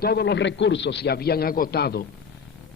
todos los recursos se habían agotado,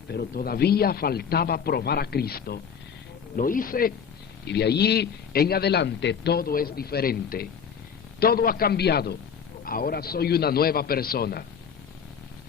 pero todavía faltaba probar a Cristo. Lo hice y de allí en adelante todo es diferente. Todo ha cambiado. Ahora soy una nueva persona.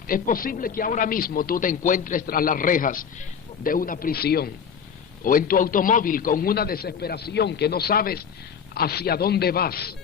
Es posible que ahora mismo tú te encuentres tras las rejas de una prisión o en tu automóvil con una desesperación que no sabes hacia dónde vas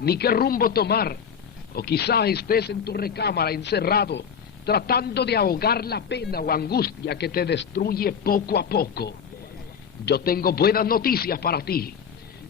ni qué rumbo tomar, o quizá estés en tu recámara encerrado tratando de ahogar la pena o angustia que te destruye poco a poco. Yo tengo buenas noticias para ti.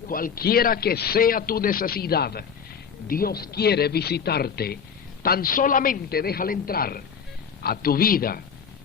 Cualquiera que sea tu necesidad, Dios quiere visitarte. Tan solamente déjale entrar a tu vida,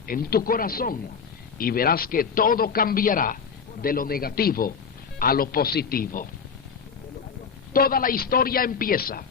en tu corazón, y verás que todo cambiará de lo negativo a lo positivo. Toda la historia empieza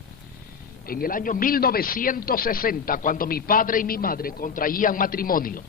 en el año 1960, cuando mi padre y mi madre contraían matrimonio.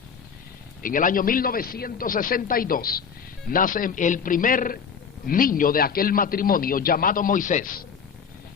En el año 1962 nace el primer niño de aquel matrimonio, llamado Moisés.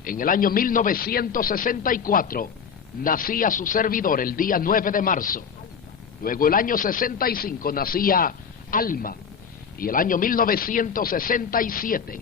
En el año 1964 nacía su servidor el día 9 de marzo. Luego el año 65 nacía Alma. Y el año 1967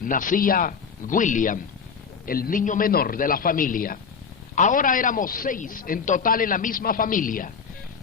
nacía William, el niño menor de la familia. Ahora éramos 6 en total en la misma familia.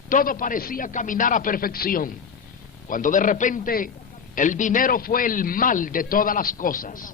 Todo parecía caminar a perfección, cuando de repente el dinero fue el mal de todas las cosas.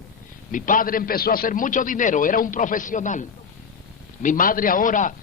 Mi padre empezó a hacer mucho dinero, era un profesional. Mi madre ahora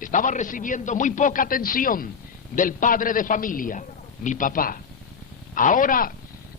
estaba recibiendo muy poca atención del padre de familia, mi papá. Ahora,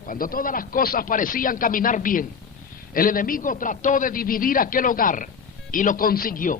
cuando todas las cosas parecían caminar bien, el enemigo trató de dividir aquel hogar y lo consiguió.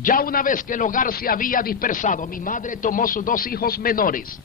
Ya una vez que el hogar se había dispersado, mi madre tomó sus 2 hijos menores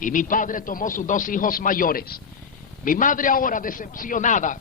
y mi padre tomó sus 2 hijos mayores. Mi madre, ahora decepcionada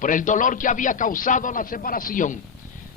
por el dolor que había causado la separación,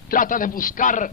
trata de buscar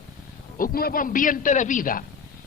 un nuevo ambiente de vida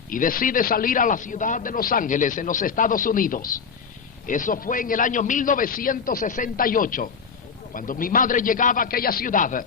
y decide salir a la ciudad de Los Ángeles, en los Estados Unidos. Eso fue en el año 1968. Cuando mi madre llegaba a aquella ciudad,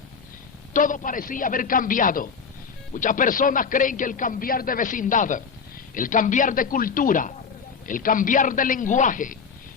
todo parecía haber cambiado. Muchas personas creen que el cambiar de vecindad, el cambiar de cultura, el cambiar de lenguaje,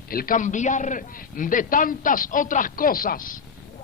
el cambiar de tantas otras cosas,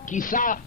quizá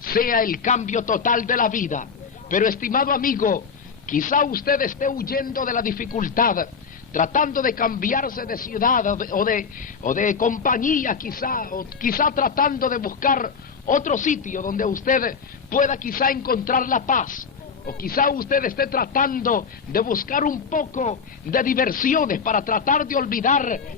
sea el cambio total de la vida. Pero, estimado amigo, quizá usted esté huyendo de la dificultad, tratando de cambiarse de ciudad o de compañía, quizá tratando de buscar otro sitio donde usted pueda quizá encontrar la paz, o quizá usted esté tratando de buscar un poco de diversiones para tratar de olvidar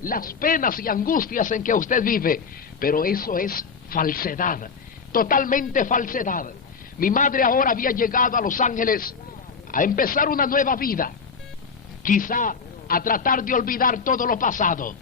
las penas y angustias en que usted vive. Pero eso es falsedad, totalmente falsedad. Mi madre ahora había llegado a Los Ángeles a empezar una nueva vida, quizá a tratar de olvidar todo lo pasado.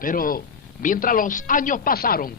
Pero mientras los años pasaron,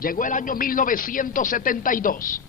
llegó el año 1972,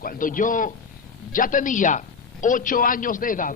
cuando yo ya tenía 8 años de edad.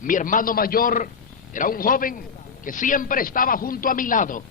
Mi hermano mayor era un joven que siempre estaba junto a mi lado.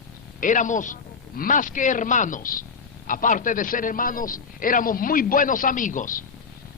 Éramos más que hermanos. Aparte de ser hermanos, éramos muy buenos amigos.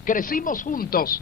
Crecimos juntos.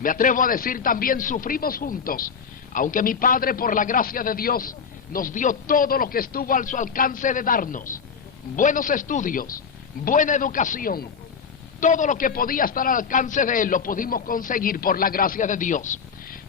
Me atrevo a decir también sufrimos juntos. Aunque mi padre, por la gracia de Dios, nos dio todo lo que estuvo a su alcance de darnos. Buenos estudios, buena educación. Todo lo que podía estar al alcance de él lo pudimos conseguir por la gracia de Dios.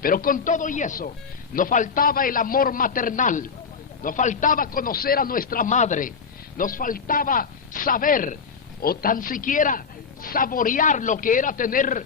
Pero con todo y eso, nos faltaba el amor maternal. Nos faltaba conocer a nuestra madre. Nos faltaba saber, o tan siquiera saborear lo que era tener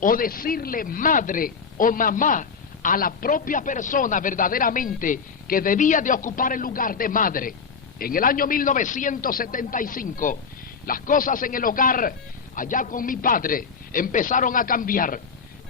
o decirle madre o mamá a la propia persona verdaderamente que debía de ocupar el lugar de madre. En el año 1975, las cosas en el hogar allá con mi padre empezaron a cambiar.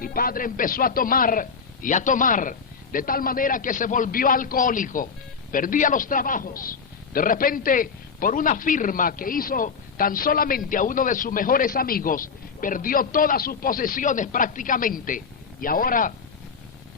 Mi padre empezó a tomar y a tomar, de tal manera que se volvió alcohólico, perdía los trabajos. De repente, por una firma que hizo tan solamente a uno de sus mejores amigos, perdió todas sus posesiones prácticamente, y ahora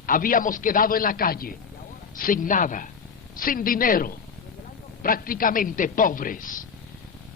habíamos quedado en la calle, sin nada, sin dinero, prácticamente pobres.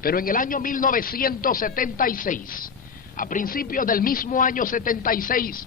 Pero en el año 1976, a principios del mismo año 76,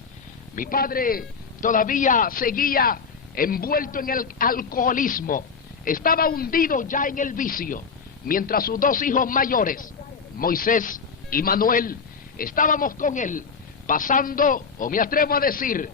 mi padre todavía seguía envuelto en el alcoholismo, estaba hundido ya en el vicio, mientras sus dos hijos mayores, Moisés y Manuel, estábamos con él, pasando, o me atrevo a decir,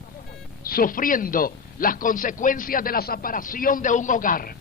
sufriendo las consecuencias de la separación de un hogar.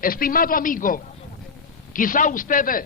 Estimado amigo, quizá usted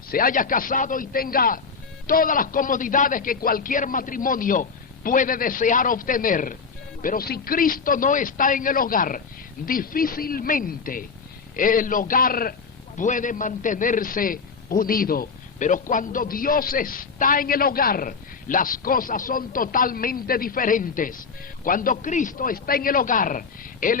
se haya casado y tenga todas las comodidades que cualquier matrimonio puede desear obtener, pero si Cristo no está en el hogar, difícilmente el hogar puede mantenerse unido. Pero cuando Dios está en el hogar, las cosas son totalmente diferentes. Cuando Cristo está en el hogar, Él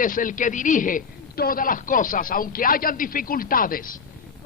es el que dirige todas las cosas, aunque hayan dificultades.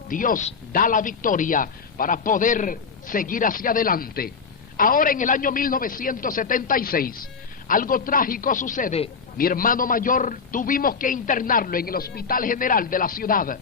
Dios da la victoria para poder seguir hacia adelante. Ahora en el año 1976, algo trágico sucede. Mi hermano mayor tuvimos que internarlo en el Hospital General de la ciudad.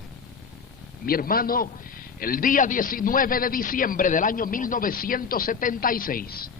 Mi hermano, el día 19 de diciembre del año 1976,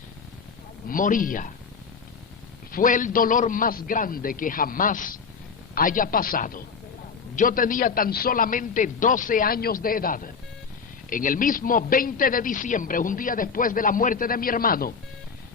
moría. Fue el dolor más grande que jamás haya pasado. Yo tenía tan solamente 12 años de edad. En el mismo 20 de diciembre, un día después de la muerte de mi hermano,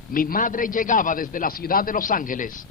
mi madre llegaba desde la ciudad de Los Ángeles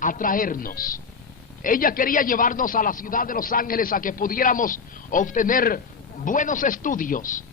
a traernos. Ella quería llevarnos a la ciudad de Los Ángeles a que pudiéramos obtener buenos estudios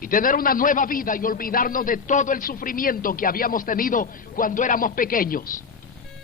y tener una nueva vida y olvidarnos de todo el sufrimiento que habíamos tenido cuando éramos pequeños.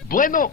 Bueno,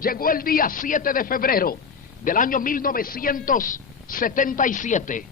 llegó el día 7 de febrero del año 1977.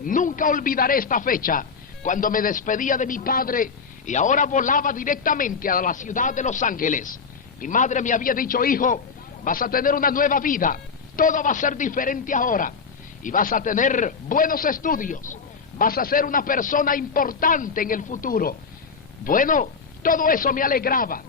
Nunca olvidaré esta fecha, cuando me despedía de mi padre y ahora volaba directamente a la ciudad de Los Ángeles. Mi madre me había dicho: hijo, vas a tener una nueva vida, todo va a ser diferente ahora, y vas a tener buenos estudios, vas a ser una persona importante en el futuro. Bueno, todo eso me alegraba.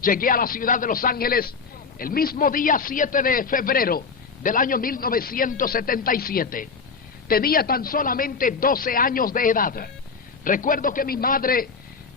Llegué a la ciudad de Los Ángeles el mismo día 7 de febrero del año 1977. Tenía tan solamente 12 años de edad. Recuerdo que mi madre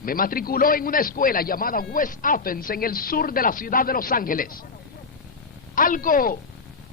me matriculó en una escuela llamada West Athens en el sur de la ciudad de Los Ángeles. Algo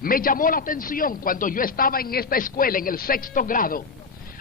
me llamó la atención cuando yo estaba en esta escuela, en el 6º grado.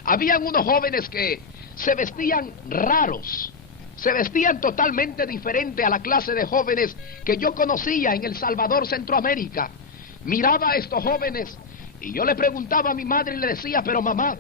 Habían unos jóvenes que se vestían raros, se vestían totalmente diferente a la clase de jóvenes que yo conocía en El Salvador, Centroamérica. Miraba a estos jóvenes y yo le preguntaba a mi madre y le decía: pero mamá,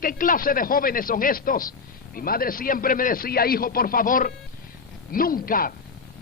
¿qué clase de jóvenes son estos? Mi madre siempre me decía: hijo, por favor, nunca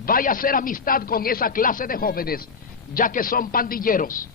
vaya a hacer amistad con esa clase de jóvenes, ya que son pandilleros.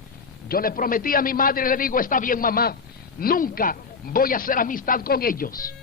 Yo le prometí a mi madre y le digo: está bien, mamá, nunca voy a hacer amistad con ellos.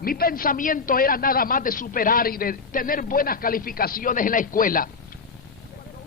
Mi pensamiento era nada más de superar y de tener buenas calificaciones en la escuela.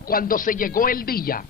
Cuando se llegó el día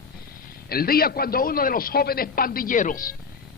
cuando uno de los jóvenes pandilleros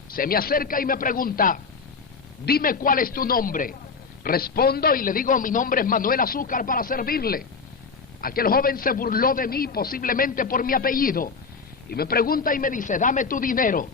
se me acerca y me pregunta: dime cuál es tu nombre. Respondo y le digo: mi nombre es Manuel Azúcar, para servirle. Aquel joven se burló de mí, posiblemente por mi apellido, y me pregunta y me dice: dame tu dinero.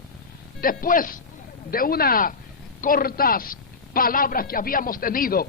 Después de unas cortas palabras que habíamos tenido,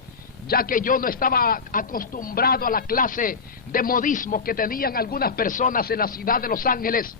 ya que yo no estaba acostumbrado a la clase de modismo que tenían algunas personas en la ciudad de Los Ángeles,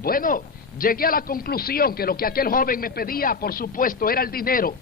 bueno, llegué a la conclusión que lo que aquel joven me pedía, por supuesto, era el dinero,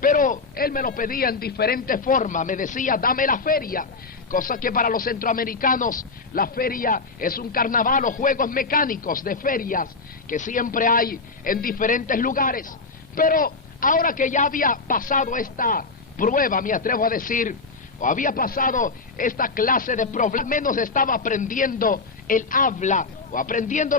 pero él me lo pedía en diferente forma. Me decía: dame la feria, cosa que para los centroamericanos la feria es un carnaval o juegos mecánicos de ferias que siempre hay en diferentes lugares. Pero ahora que ya había pasado esta prueba, me atrevo a decir, o había pasado esta clase de problemas, menos estaba aprendiendo el habla o aprendiendo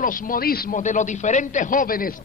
los modismos de los diferentes jóvenes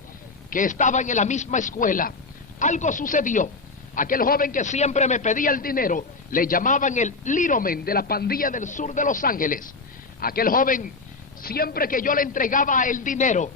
que estaban en la misma escuela. Algo sucedió. Aquel joven que siempre me pedía el dinero, le llamaban el Little Man de la pandilla del sur de Los Ángeles. Aquel joven, siempre que yo le entregaba el dinero,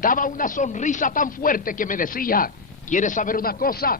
daba una sonrisa tan fuerte que me decía: ¿quieres saber una cosa?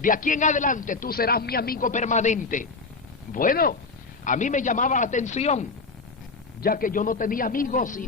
De aquí en adelante tú serás mi amigo permanente. Bueno, a mí me llamaba la atención, ya que yo no tenía amigos.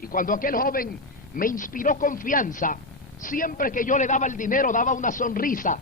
Y cuando aquel joven me inspiró confianza, siempre que yo le daba el dinero, daba una sonrisa,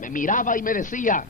me miraba y me decía: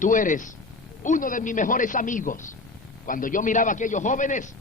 tú eres uno de mis mejores amigos. Cuando yo miraba a aquellos jóvenes,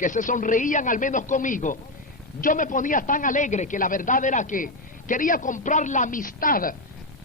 que se sonreían al menos conmigo. Yo me ponía tan alegre que la verdad era que quería comprar la amistad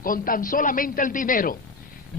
con tan solamente el dinero.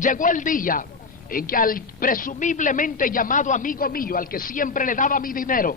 Llegó el día en que al presumiblemente llamado amigo mío, al que siempre le daba mi dinero,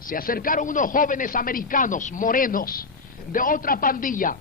se acercaron unos jóvenes americanos, morenos, de otra pandilla.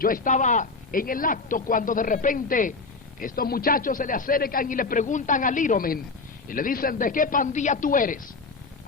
Yo estaba en el acto cuando de repente estos muchachos se le acercan y le preguntan a Littleman y le dicen: ¿de qué pandilla tú eres?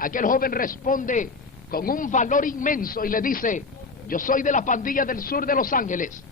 Aquel joven responde con un valor inmenso y le dice: yo soy de la pandilla del sur de Los Ángeles.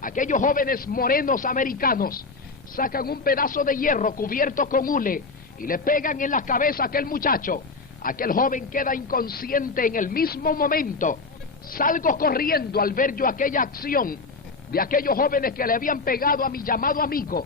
Aquellos jóvenes morenos americanos sacan un pedazo de hierro cubierto con hule y le pegan en la cabeza a aquel muchacho. Aquel joven queda inconsciente en el mismo momento. Salgo corriendo al ver yo aquella acción de aquellos jóvenes que le habían pegado a mi llamado amigo.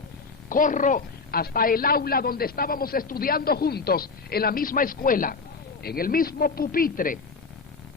Corro hasta el aula donde estábamos estudiando juntos, en la misma escuela, en el mismo pupitre,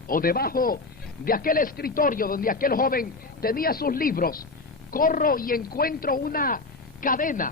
o debajo de aquel escritorio donde aquel joven tenía sus libros. Corro y encuentro una cadena.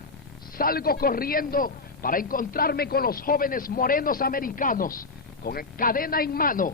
Salgo corriendo para encontrarme con los jóvenes morenos americanos, con cadena en mano.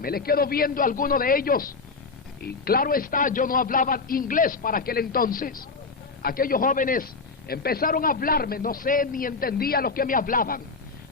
Me le quedo viendo a alguno de ellos, y claro está, yo no hablaba inglés para aquel entonces. Aquellos jóvenes empezaron a hablarme, no sé ni entendía lo que me hablaban.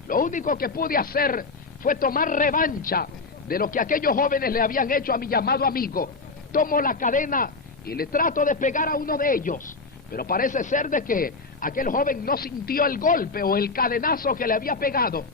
Lo único que pude hacer fue tomar revancha de lo que aquellos jóvenes le habían hecho a mi llamado amigo. Tomo la cadena y le trato de pegar a uno de ellos, pero parece ser de que aquel joven no sintió el golpe o el cadenazo que le había pegado.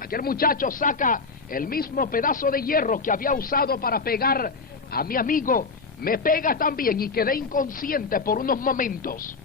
Aquel muchacho saca el mismo pedazo de hierro que había usado para pegar a mi amigo, me pega también y quedé inconsciente por unos momentos.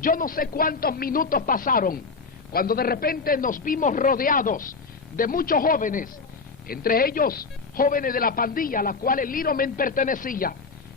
Yo no sé cuántos minutos pasaron cuando de repente nos vimos rodeados de muchos jóvenes, entre ellos jóvenes de la pandilla a la cual el Littleman pertenecía.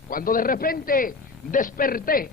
Cuando de repente desperté,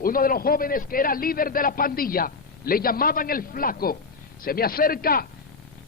uno de los jóvenes que era líder de la pandilla, le llamaban el Flaco, se me acerca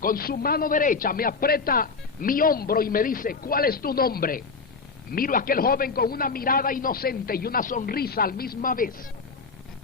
con su mano derecha, me aprieta mi hombro y me dice: ¿cuál es tu nombre? Miro a aquel joven con una mirada inocente y una sonrisa al misma vez.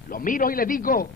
Lo miro y le digo: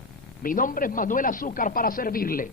mi nombre es Manuel Azúcar, para servirle.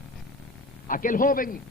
Aquel joven,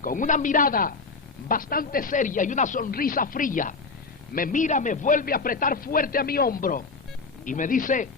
con una mirada bastante seria y una sonrisa fría, me mira, me vuelve a apretar fuerte a mi hombro y me dice: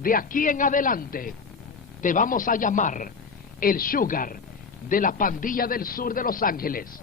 de aquí en adelante te vamos a llamar el Sugar de la pandilla del sur de Los Ángeles.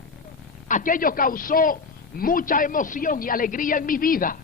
Aquello causó mucha emoción y alegría en mi vida,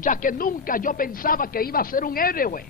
ya que nunca yo pensaba que iba a ser un héroe.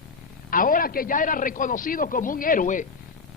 Ahora que ya era reconocido como un héroe,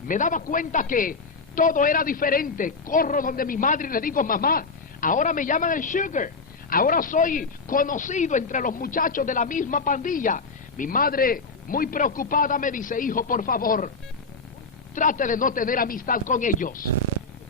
me daba cuenta que todo era diferente. Corro donde mi madre y le digo: mamá, ahora me llaman el Sugar, ahora soy conocido entre los muchachos de la misma pandilla. Mi madre, muy preocupada, me dice: hijo, por favor, trate de no tener amistad con ellos.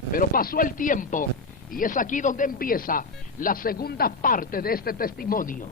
Pero pasó el tiempo y es aquí donde empieza la segunda parte de este testimonio.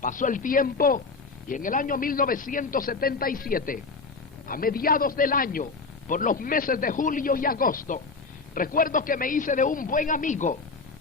Pasó el tiempo y en el año 1977, a mediados del año, por los meses de julio y agosto, recuerdo que me hice de un buen amigo,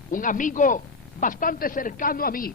un amigo bastante cercano a mí.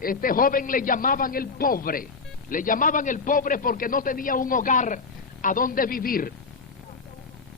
Este joven le llamaban el pobre. Le llamaban el pobre porque no tenía un hogar a donde vivir.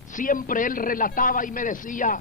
Siempre él relataba y me decía: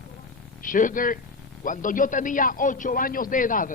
Sugar, cuando yo tenía 8 años de edad,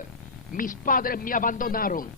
mis padres me abandonaron.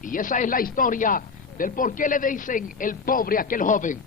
Y esa es la historia del por qué le dicen el pobre a aquel joven.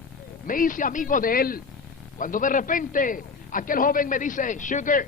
Me hice amigo de él cuando de repente aquel joven me dice: Sugar,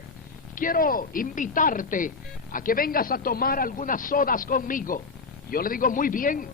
quiero invitarte a que vengas a tomar algunas sodas conmigo. Yo le digo: muy bien,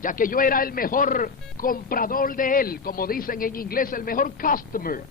ya que yo era el mejor comprador de él, como dicen en inglés, el mejor customer.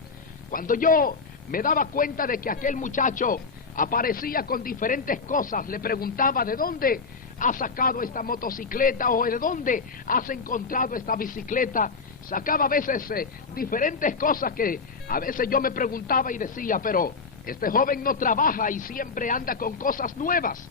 Cuando yo me daba cuenta de que aquel muchacho aparecía con diferentes cosas, le preguntaba: ¿de dónde has sacado esta motocicleta? O ¿de dónde has encontrado esta bicicleta? Sacaba a veces diferentes cosas que a veces yo me preguntaba y decía: pero este joven no trabaja y siempre anda con cosas nuevas.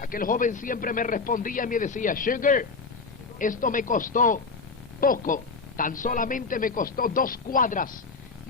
Aquel joven siempre me respondía y me decía: Sugar, esto me costó poco, tan solamente me costó 2 cuadras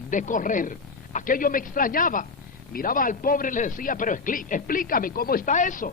de correr. Aquello me extrañaba. Miraba al pobre y le decía: pero explícame, ¿cómo está eso?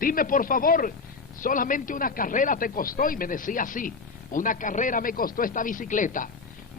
Dime por favor, ¿solamente una carrera te costó? Y me decía: sí, una carrera me costó esta bicicleta.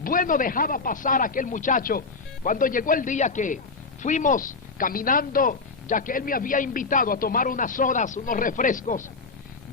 Bueno, dejaba pasar aquel muchacho cuando llegó el día que Fuimos caminando, ya que él me había invitado a tomar unas sodas, unos refrescos.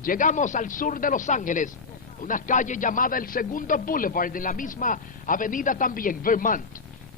Llegamos al sur de Los Ángeles, una calle llamada el Segundo Boulevard, de la misma avenida también, Vermont.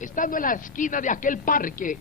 Estando en la esquina de aquel parque,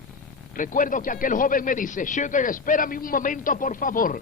recuerdo que aquel joven me dice: Sugar, espérame un momento, por favor.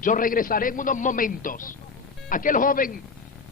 Yo regresaré en unos momentos. Aquel joven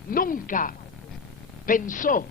nunca pensó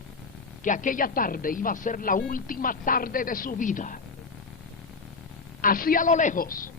que aquella tarde iba a ser la última tarde de su vida. Así a lo lejos,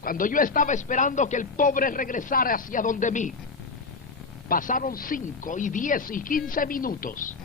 cuando yo estaba esperando que el pobre regresara hacia donde mí, pasaron 5 y 10 y 15 minutos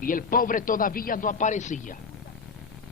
y el pobre todavía no aparecía.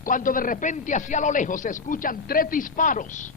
Cuando de repente hacia lo lejos se escuchan 3 disparos,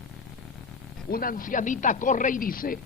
una ancianita corre y dice: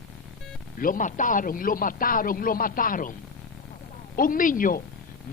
lo mataron, lo mataron, lo mataron. Un niño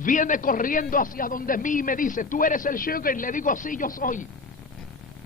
viene corriendo hacia donde mí y me dice: ¿tú eres el Sugar? Le digo: sí, yo soy.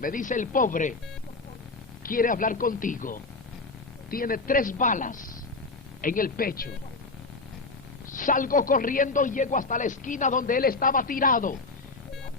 Me dice el pobre: quiere hablar contigo. Tiene 3 balas en el pecho. Salgo corriendo y llego hasta la esquina donde él estaba tirado.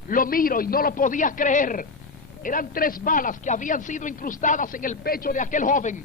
Lo miro y no lo podía creer. Eran 3 balas que habían sido incrustadas en el pecho de aquel joven.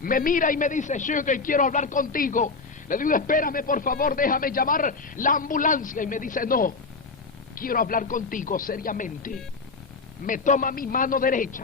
Me mira y me dice: Sugar, quiero hablar contigo. Le digo: espérame, por favor, déjame llamar la ambulancia. Y me dice: no, quiero hablar contigo seriamente. Me toma mi mano derecha.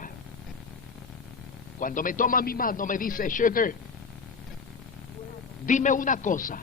Cuando me toma mi mano me dice: Sugar, dime una cosa.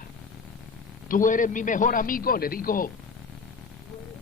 ¿Tú eres mi mejor amigo? Le digo: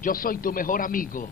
yo soy tu mejor amigo.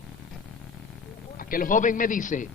Aquel joven me dice: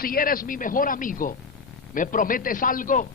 si eres mi mejor amigo, ¿me prometes algo?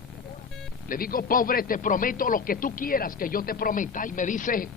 Le digo: pobre, te prometo lo que tú quieras que yo te prometa. Y me dice: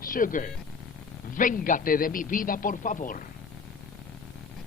Sugar, véngate de mi vida, por favor.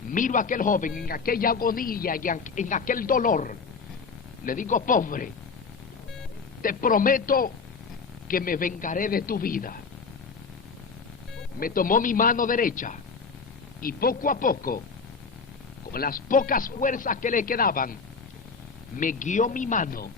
Miro a aquel joven en aquella agonía y en aquel dolor. Le digo: pobre, te prometo que me vengaré de tu vida. Me tomó mi mano derecha y poco a poco, con las pocas fuerzas que le quedaban, me guió mi mano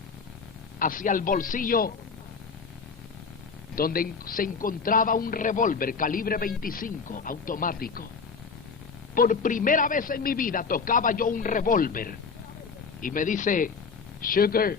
hacia el bolsillo donde se encontraba un revólver calibre 25 automático. Por primera vez en mi vida tocaba yo un revólver. Y me dice: Sugar,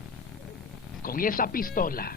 con esa pistola,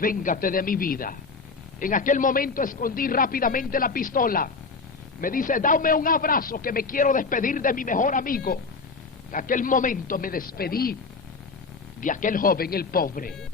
véngate de mi vida. En aquel momento escondí rápidamente la pistola. Me dice: dame un abrazo, que me quiero despedir de mi mejor amigo. En aquel momento me despedí de aquel joven, el pobre.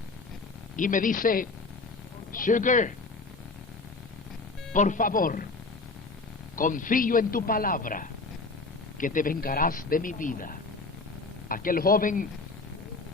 Y me dice: Sugar, por favor, confío en tu palabra, que te vengarás de mi vida. Aquel joven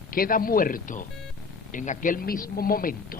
queda muerto en aquel mismo momento.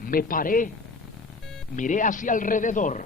Me paré, miré hacia alrededor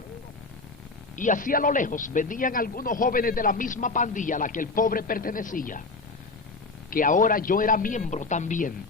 y hacia lo lejos venían algunos jóvenes de la misma pandilla a la que el pobre pertenecía, que ahora yo era miembro también.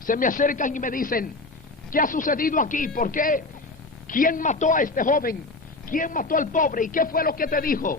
Se me acercan y me dicen: ¿qué ha sucedido aquí? ¿Por qué? ¿Quién mató a este joven? ¿Quién mató al pobre? ¿Y qué fue lo que te dijo?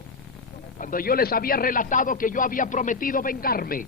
Cuando yo les había relatado que yo había prometido vengarme,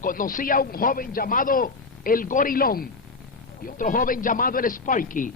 conocí a un joven llamado el Gorilón y otro joven llamado el Sparky.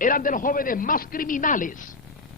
Eran de los jóvenes más criminales,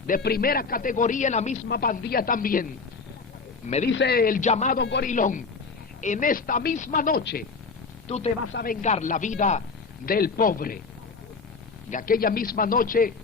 de primera categoría en la misma pandilla también. Me dice el llamado Gorilón: en esta misma noche tú te vas a vengar la vida del pobre. Y aquella misma noche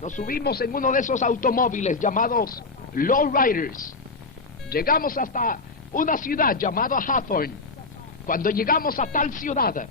nos subimos en uno de esos automóviles llamados lowriders. Llegamos hasta una ciudad llamada Hawthorne. Cuando llegamos a tal ciudad,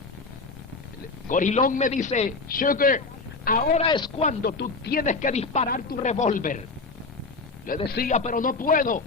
Gorilón me dice: Sugar, ahora es cuando tú tienes que disparar tu revólver. Le decía: pero no puedo,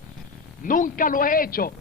nunca lo he hecho.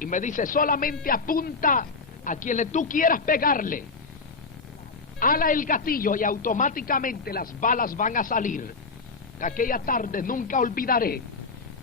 Y me dice: solamente apunta a quien tú quieras pegarle. Ala el gatillo y automáticamente las balas van a salir. Aquella tarde nunca olvidaré,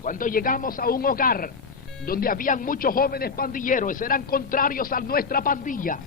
cuando llegamos a un hogar donde habían muchos jóvenes pandilleros, eran contrarios a nuestra pandilla.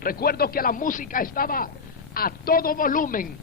Recuerdo que la música estaba a todo volumen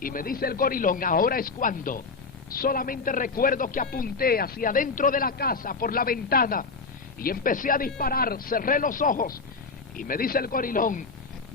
y me dice el Gorilón: ahora es cuando. Solamente recuerdo que apunté hacia adentro de la casa por la ventana y empecé a disparar, cerré los ojos y me dice el Gorilón: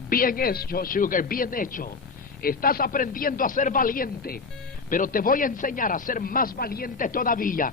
bien hecho, Sugar, bien hecho. Estás aprendiendo a ser valiente. pero te voy a enseñar a ser más valiente todavía.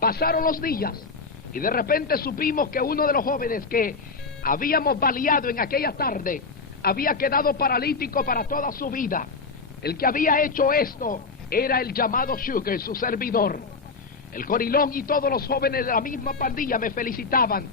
Pasaron los días y de repente supimos que uno de los jóvenes que habíamos baleado en aquella tarde había quedado paralítico para toda su vida. El que había hecho esto era el llamado Sugar, su servidor. El gorilón y todos los jóvenes de la misma pandilla me felicitaban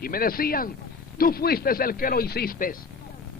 y me decían: tú fuiste el que lo hiciste.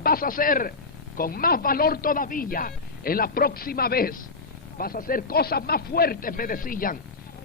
Vas a hacer con más valor todavía en la próxima vez. Vas a hacer cosas más fuertes, me decían.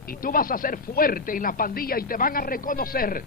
Y tú vas a ser fuerte en la pandilla y te van a reconocer.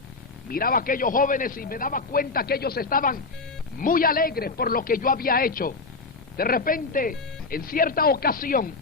Miraba a aquellos jóvenes y me daba cuenta que ellos estaban muy alegres por lo que yo había hecho. De repente, en cierta ocasión,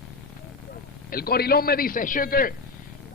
el gorilón me dice: Sugar,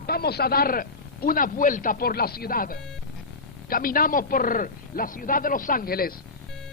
vamos a dar una vuelta por la ciudad. Caminamos por la ciudad de Los Ángeles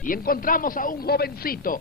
y encontramos a un jovencito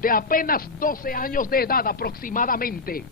de apenas 12 años de edad aproximadamente.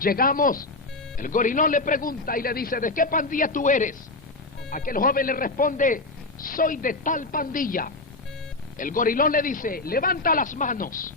Llegamos, el gorilón le pregunta y le dice: ¿de qué pandilla tú eres? Aquel joven le responde: soy de tal pandilla. El gorilón le dice: levanta las manos.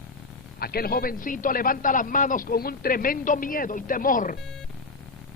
Aquel jovencito levanta las manos con un tremendo miedo y temor.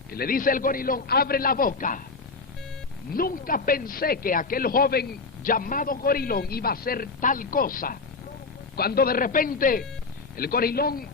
Y le dice el gorilón: abre la boca. Nunca pensé que aquel joven llamado gorilón iba a hacer tal cosa. Cuando de repente el gorilón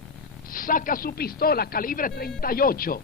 saca su pistola calibre 38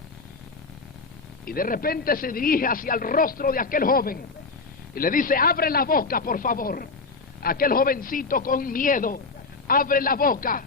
y de repente se dirige hacia el rostro de aquel joven y le dice: abre la boca, por favor. Aquel jovencito con miedo abre la boca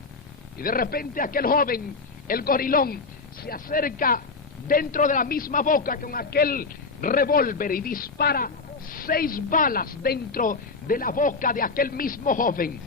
y de repente aquel joven, el gorilón, se acerca dentro de la misma boca con aquel revólver y dispara 6 balas dentro de la boca de aquel mismo joven.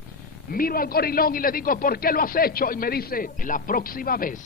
Miro al gorilón y le digo: ¿por qué lo has hecho? Y me dice: la próxima vez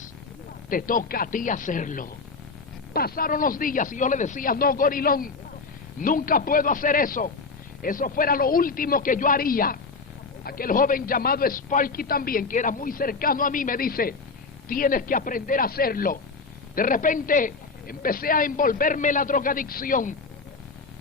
te toca a ti hacerlo. Pasaron los días y yo le decía: no, gorilón, nunca puedo hacer eso. Eso fuera lo último que yo haría. Aquel joven llamado Sparky también, que era muy cercano a mí, me dice: tienes que aprender a hacerlo. De repente empecé a envolverme en la drogadicción.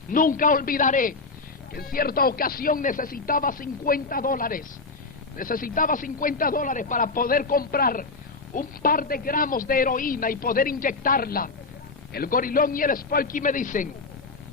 Nunca olvidaré que en cierta ocasión necesitaba $50. Necesitaba $50 para poder comprar un par de gramos de heroína y poder inyectarla. El gorilón y el Sparky me dicen: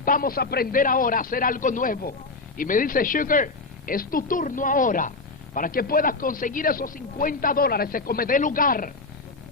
vamos a aprender ahora a hacer algo nuevo. Y me dice: Sugar, es tu turno ahora para que puedas conseguir esos $50 y que me dé lugar.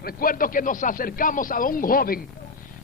Recuerdo que nos acercamos a un joven.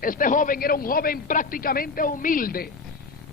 Este joven era un joven prácticamente humilde.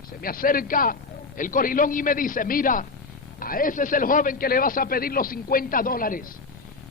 Se me acerca el gorilón y me dice: mira, a ese es el joven que le vas a pedir los $50.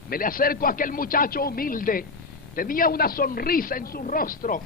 Me le acerco a aquel muchacho humilde. Tenía una sonrisa en su rostro.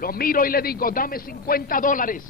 Lo miro y le digo: dame $50.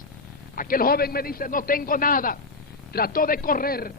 Aquel joven me dice: no tengo nada. Trató de correr.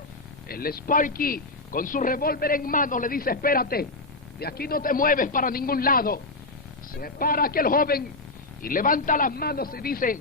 El Sparky, con su revólver en mano, le dice: espérate, de aquí no te mueves para ningún lado. Se para aquel joven y levanta las manos y dice: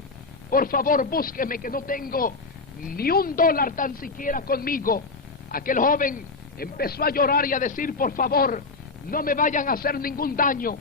por favor, búsqueme, que no tengo ni $1 tan siquiera conmigo. Aquel joven empezó a llorar y a decir: por favor, no me vayan a hacer ningún daño.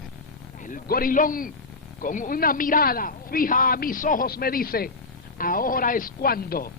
El gorilón, con una mirada fija a mis ojos, me dice: ahora es cuando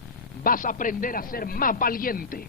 vas a aprender a ser más valiente.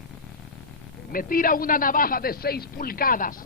Me tira una navaja de 6 pulgadas.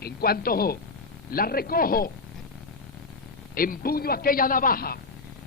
En cuanto la recojo, empuño aquella navaja,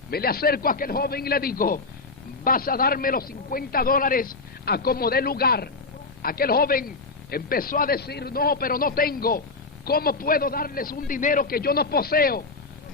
me le acerco a aquel joven y le digo: vas a darme los $50 a como dé lugar. Aquel joven empezó a decir: no, pero no tengo. ¿Cómo puedo darles un dinero que yo no poseo?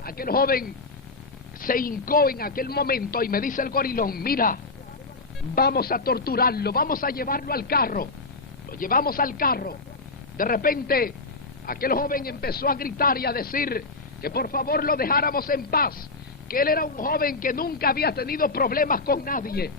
Aquel joven se hincó en aquel momento y me dice el gorilón: mira, vamos a torturarlo, vamos a llevarlo al carro. Lo llevamos al carro. De repente, aquel joven empezó a gritar y a decir que por favor lo dejáramos en paz, que él era un joven que nunca había tenido problemas con nadie.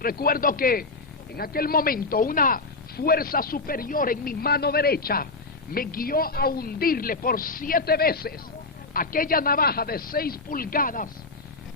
Recuerdo que en aquel momento una fuerza superior en mi mano derecha me guió a hundirle por 7 veces aquella navaja de 6 pulgadas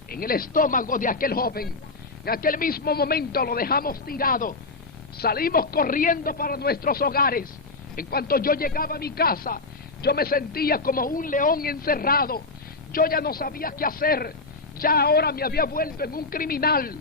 en el estómago de aquel joven. En aquel mismo momento lo dejamos tirado. Salimos corriendo para nuestros hogares. En cuanto yo llegaba a mi casa, yo me sentía como un león encerrado. Yo ya no sabía qué hacer. Ya ahora me había vuelto en un criminal.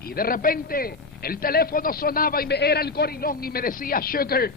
Y de repente el teléfono sonaba y era el gorilón y me decía: Sugar,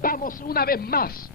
vamos una vez más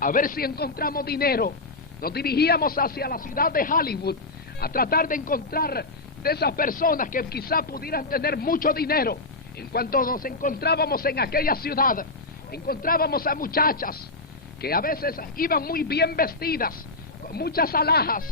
a ver si encontramos dinero. Nos dirigíamos hacia la ciudad de Hollywood a tratar de encontrar de esas personas que quizá pudieran tener mucho dinero. En cuanto nos encontrábamos en aquella ciudad, encontrábamos a muchachas que a veces iban muy bien vestidas, con muchas alhajas.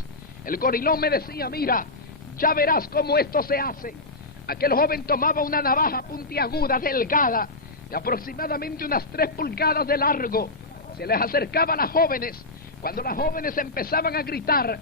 El gorilón me decía, mira, ya verás cómo esto se hace. Aquel joven tomaba una navaja puntiaguda, delgada, de aproximadamente unas 3 pulgadas de largo. Se les acercaba a las jóvenes. Cuando las jóvenes empezaban a gritar,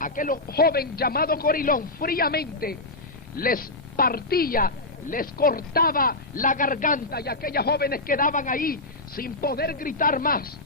aquel joven llamado gorilón fríamente les partía, les cortaba la garganta, y aquellas jóvenes quedaban ahí sin poder gritar más.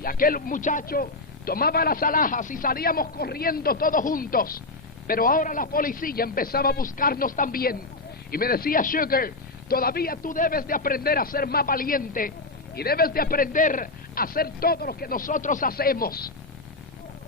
Y aquel muchacho tomaba las alhajas y salíamos corriendo todos juntos. Pero ahora la policía empezaba a buscarnos también. Y me decía, Sugar, todavía tú debes de aprender a ser más valiente y debes de aprender a hacer todo lo que nosotros hacemos.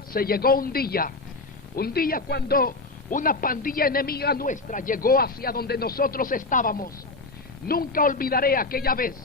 Se llegó un día cuando una pandilla enemiga nuestra llegó hacia donde nosotros estábamos. Nunca olvidaré aquella vez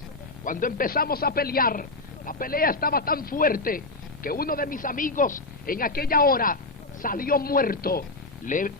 cuando empezamos a pelear. La pelea estaba tan fuerte que uno de mis amigos en aquella hora salió muerto. Le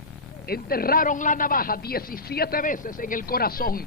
enterraron la navaja 17 veces en el corazón.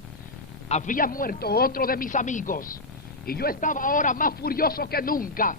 Había muerto otro de mis amigos y yo estaba ahora más furioso que nunca.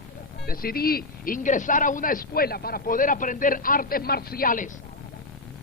Decidí ingresar a una escuela para poder aprender artes marciales.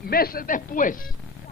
Meses después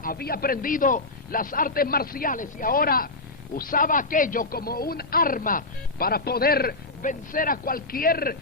había aprendido las artes marciales y ahora usaba aquello como un arma para poder vencer a cualquier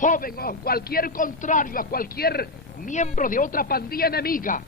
joven o a cualquier contrario, a cualquier miembro de otra pandilla enemiga.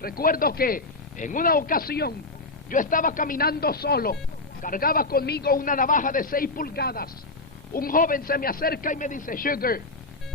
Recuerdo que en una ocasión yo estaba caminando solo, cargaba conmigo una navaja de 6 pulgadas. Un joven se me acerca y me dice, Sugar,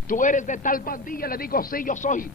¿tú eres de tal pandilla? Le digo, sí, yo soy.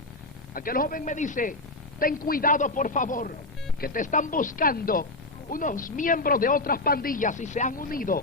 Aquel joven me dice, ten cuidado por favor, que te están buscando unos miembros de otras pandillas y se han unido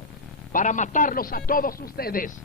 para matarlos a todos ustedes.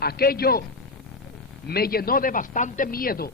Aquello me llenó de bastante miedo.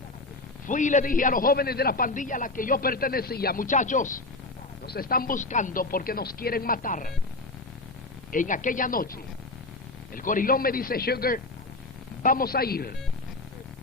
Fui y le dije a los jóvenes de la pandilla a la que yo pertenecía, muchachos, nos están buscando porque nos quieren matar. En aquella noche, el gorilón me dice, Sugar, vamos a ir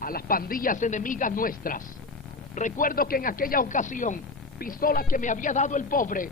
a las pandillas enemigas nuestras. Recuerdo que en aquella ocasión, pistola que me había dado el pobre,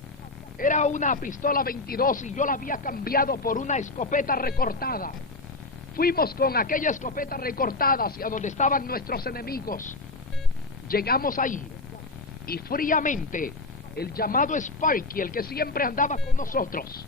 era una pistola 22 y yo la había cambiado por una escopeta recortada. Fuimos con aquella escopeta recortada hacia donde estaban nuestros enemigos. Llegamos ahí y fríamente el llamado Sparky, el que siempre andaba con nosotros,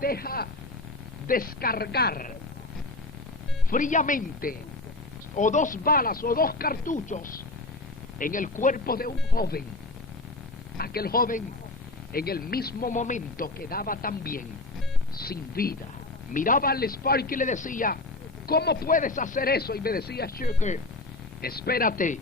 deja descargar fríamente o 2 balas o 2 cartuchos en el cuerpo de un joven. Aquel joven en el mismo momento quedaba también sin vida. Miraba al Sparky y le decía, ¿cómo puedes hacer eso? Y me decía, Sugar, espérate,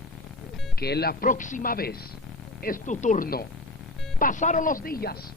que la próxima vez es tu turno. Pasaron los días.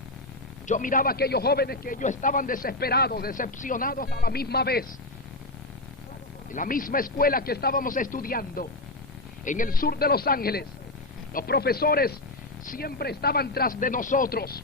Yo miraba a aquellos jóvenes que ellos estaban desesperados, decepcionados a la misma vez. En la misma escuela que estábamos estudiando, en el sur de Los Ángeles, los profesores siempre estaban tras de nosotros,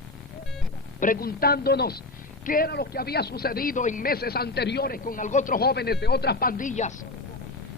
preguntándonos qué era lo que había sucedido en meses anteriores con otros jóvenes de otras pandillas.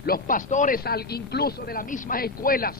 Los pastores, incluso de las mismas escuelas,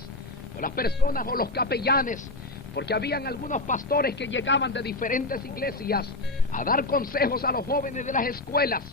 o las personas o los capellanes, porque habían algunos pastores que llegaban de diferentes iglesias a dar consejos a los jóvenes de las escuelas.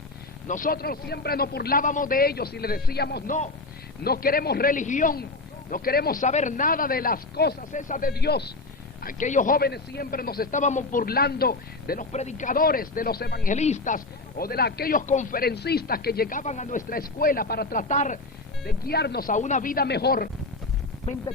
Nosotros siempre nos burlábamos de ellos y les decíamos, no queremos religión, no queremos saber nada de las cosas esas de Dios. Aquellos jóvenes siempre nos estábamos burlando de los predicadores, de los evangelistas o de aquellos conferencistas que llegaban a nuestra escuela para tratar de guiarnos a una vida mejor.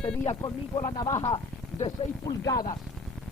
Tenía conmigo la navaja de 6 pulgadas.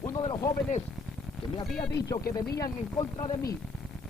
Uno de los jóvenes que me había dicho que venían en contra de mí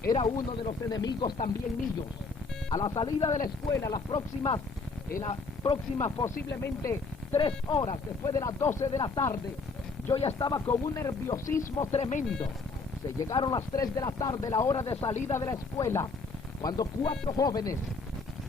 era uno de los enemigos también míos. A la salida de la escuela, en las próximas posiblemente 3 horas, después de las 12 de la tarde, yo ya estaba con un nerviosismo tremendo. Se llegaron las 3 de la tarde, la hora de salida de la escuela, cuando 4 jóvenes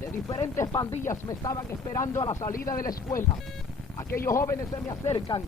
de diferentes pandillas me estaban esperando a la salida de la escuela. Aquellos jóvenes se me acercan,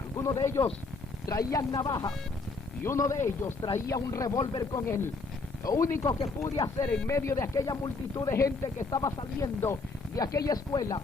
algunos de ellos traían navajas y uno de ellos traía un revólver con él. Lo único que pude hacer en medio de aquella multitud de gente que estaba saliendo de aquella escuela,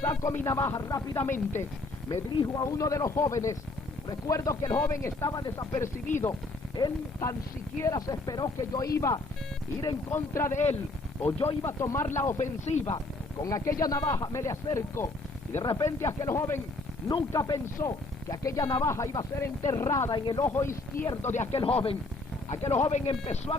saco mi navaja rápidamente, me dirijo a uno de los jóvenes. Recuerdo que el joven estaba desapercibido. Él tan siquiera se esperó que yo iba a ir en contra de él, o yo iba a tomar la ofensiva. Con aquella navaja me le acerco, y de repente aquel joven nunca pensó que aquella navaja iba a ser enterrada en el ojo izquierdo de aquel joven. Aquel joven empezó a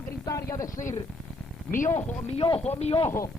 gritar y a decir: mi ojo, mi ojo, mi ojo.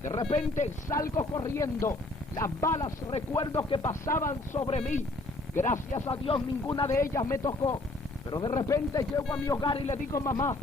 De repente salgo corriendo. Las balas, recuerdo que pasaban sobre mí. Gracias a Dios ninguna de ellas me tocó. Pero de repente llego a mi hogar y le digo: mamá,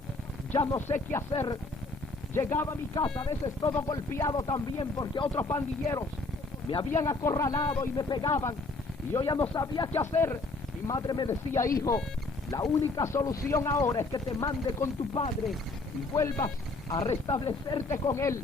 ya no sé qué hacer. Llegaba a mi casa a veces todo golpeado también, porque otros pandilleros me habían acorralado y me pegaban, y yo ya no sabía qué hacer. Mi madre me decía: hijo, la única solución ahora es que te mande con tu padre y vuelvas a restablecerte con él.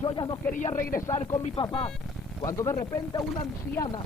Yo ya no quería regresar con mi papá, cuando de repente una anciana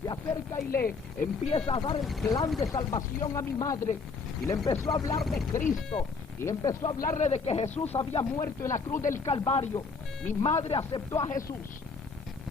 se acerca y le empieza a dar el plan de salvación a mi madre, y le empezó a hablar de Cristo, y empezó a hablarle de que Jesús había muerto en la cruz del Calvario. Mi madre aceptó a Jesús.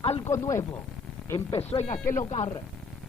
Algo nuevo empezó en aquel hogar.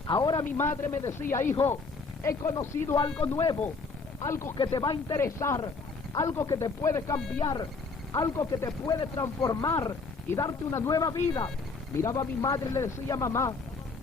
Ahora mi madre me decía: hijo, he conocido algo nuevo, algo que te va a interesar, algo que te puede cambiar, algo que te puede transformar y darte una nueva vida. Miraba a mi madre y le decía: mamá,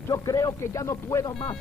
yo creo que ya no puedo más.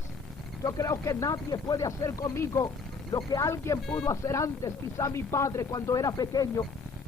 Yo creo que nadie puede hacer conmigo lo que alguien pudo hacer antes, quizá mi padre cuando era pequeño.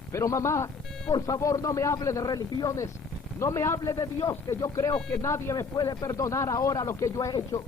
Pero mamá, por favor, no me hable de religiones, no me hable de Dios, que yo creo que nadie me puede perdonar ahora lo que yo he hecho.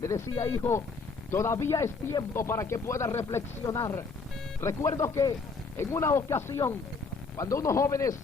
Le decía: hijo, todavía es tiempo para que puedas reflexionar. Recuerdo que en una ocasión, cuando unos jóvenes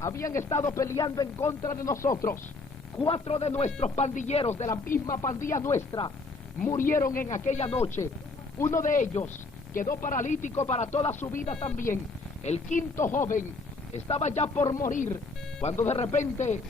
habían estado peleando en contra de nosotros, 4 de nuestros pandilleros de la misma pandilla nuestra murieron en aquella noche. Uno de ellos quedó paralítico para toda su vida también. El 5.º joven estaba ya por morir, cuando de repente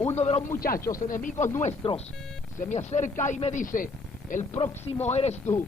uno de los muchachos enemigos nuestros se me acerca y me dice: el próximo eres tú.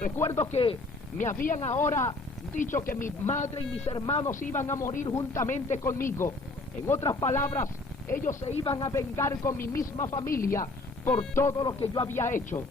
Recuerdo que me habían ahora dicho que mi madre y mis hermanos iban a morir juntamente conmigo. En otras palabras, ellos se iban a vengar con mi misma familia por todo lo que yo había hecho.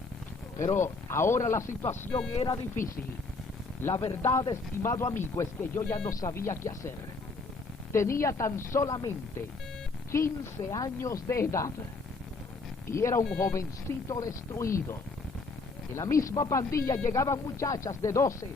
Pero ahora la situación era difícil. La verdad, estimado amigo, es que yo ya no sabía qué hacer. Tenía tan solamente 15 años de edad y era un jovencito destruido. En la misma pandilla llegaban muchachas de 12,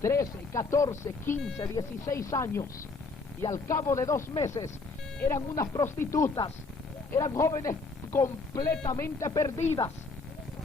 13, 14, 15, 16 años, y al cabo de 2 meses eran unas prostitutas, eran jóvenes completamente perdidas.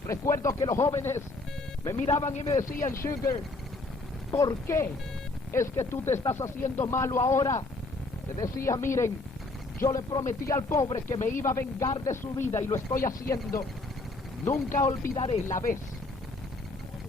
Recuerdo que los jóvenes me miraban y me decían: Sugar, ¿por qué es que tú te estás haciendo malo ahora? Le decía: miren, yo le prometí al pobre que me iba a vengar de su vida y lo estoy haciendo. Nunca olvidaré la vez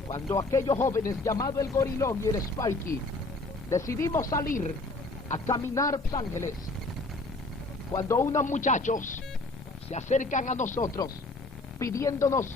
cuando aquellos jóvenes, llamado el Gorilón y el Sparky, decidimos salir a caminar Los Ángeles. Cuando unos muchachos se acercan a nosotros pidiéndonos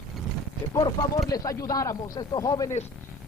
que por favor les ayudáramos. Estos jóvenes,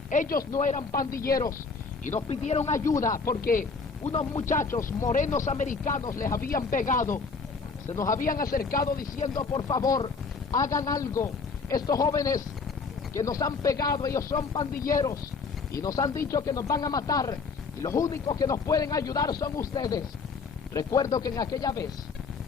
ellos no eran pandilleros, y nos pidieron ayuda porque unos muchachos morenos americanos les habían pegado. Se nos habían acercado diciendo: por favor, hagan algo. Estos jóvenes que nos han pegado, ellos son pandilleros y nos han dicho que nos van a matar, y los únicos que nos pueden ayudar son ustedes. Recuerdo que en aquella vez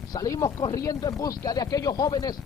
salimos corriendo en busca de aquellos jóvenes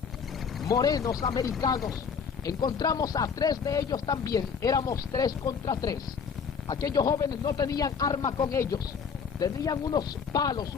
morenos americanos. Encontramos a 3 de ellos también. Éramos 3 contra 3. Aquellos jóvenes no tenían arma con ellos. Tenían unos palos,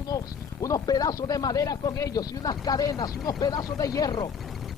unos pedazos de madera con ellos, y unas cadenas, y unos pedazos de hierro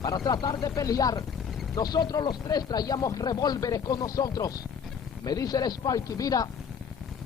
para tratar de pelear. Nosotros los 3 traíamos revólveres con nosotros. Me dice el Sparky: mira,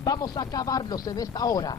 vamos a acabarlos en esta hora.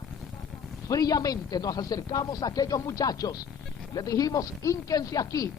Fríamente nos acercamos a aquellos muchachos. Les dijimos: hínquense aquí.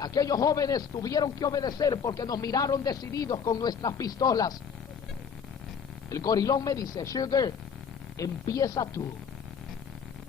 Aquellos jóvenes tuvieron que obedecer porque nos miraron decididos con nuestras pistolas. El Gorilón me dice: Sugar, empieza tú.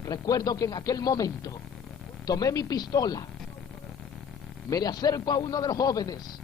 Recuerdo que en aquel momento tomé mi pistola, me le acerco a uno de los jóvenes.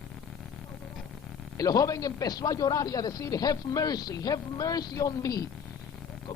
El joven empezó a llorar y a decir: have mercy on me.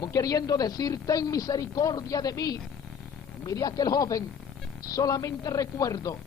como queriendo decir, ten misericordia de mí. Miré a aquel joven, solamente recuerdo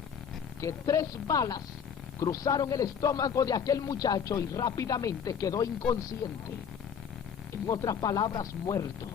que 3 balas cruzaron el estómago de aquel muchacho y rápidamente quedó inconsciente. En otras palabras, muerto.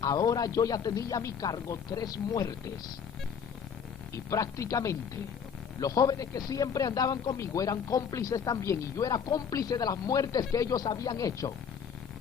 Ahora yo ya tenía a mi cargo 3 muertes. Y prácticamente los jóvenes que siempre andaban conmigo eran cómplices también, y yo era cómplice de las muertes que ellos habían hecho.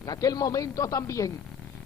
En aquel momento también,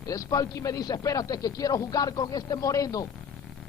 el Sparky me dice, espérate que quiero jugar con este moreno.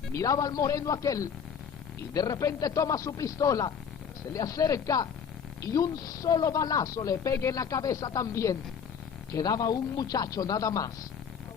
Miraba al moreno aquel, y de repente toma su pistola, se le acerca, y un solo balazo le pega en la cabeza también. Quedaba un muchacho nada más.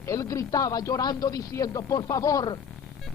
Él gritaba llorando diciendo, por favor,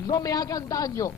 no me hagan daño.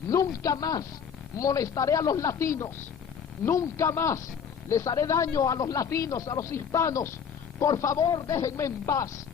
Nunca más molestaré a los latinos. Nunca más les haré daño a los latinos, a los hispanos. Por favor, déjenme en paz.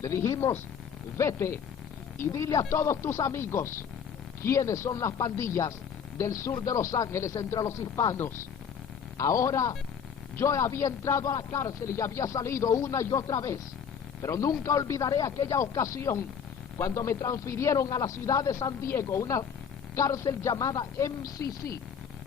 Le dijimos, vete y dile a todos tus amigos quiénes son las pandillas del sur de Los Ángeles entre los hispanos. Ahora, yo había entrado a la cárcel y había salido una y otra vez, pero nunca olvidaré aquella ocasión cuando me transfirieron a la ciudad de San Diego, una cárcel llamada MCC,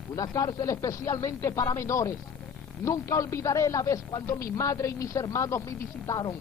una cárcel especialmente para menores. Nunca olvidaré la vez cuando mi madre y mis hermanos me visitaron.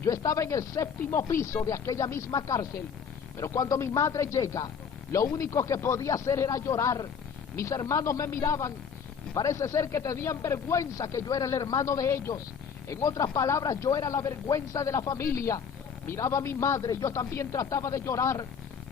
Yo estaba en el 7º piso de aquella misma cárcel, pero cuando mi madre llega, lo único que podía hacer era llorar. Mis hermanos me miraban y parece ser que tenían vergüenza que yo era el hermano de ellos. En otras palabras, yo era la vergüenza de la familia. Miraba a mi madre, yo también trataba de llorar.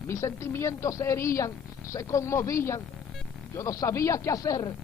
Mis sentimientos se herían, se conmovían. Yo no sabía qué hacer.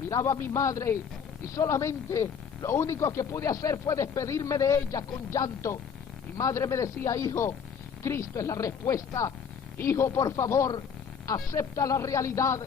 Miraba a mi madre y solamente lo único que pude hacer fue despedirme de ella con llanto. Mi madre me decía, hijo, Cristo es la respuesta. Hijo, por favor, acepta la realidad.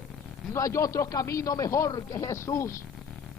No hay otro camino mejor que Jesús.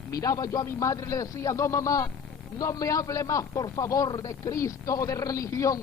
Miraba yo a mi madre y le decía, no mamá, no me hable más por favor de Cristo o de religión.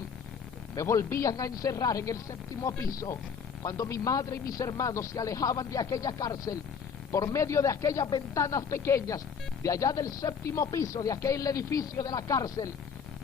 Me volvían a encerrar en el 7º piso. Cuando mi madre y mis hermanos se alejaban de aquella cárcel, por medio de aquellas ventanas pequeñas, de allá del 7º piso, de aquel edificio de la cárcel,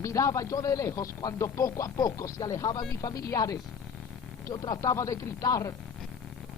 miraba yo de lejos cuando poco a poco se alejaban mis familiares. Yo trataba de gritar.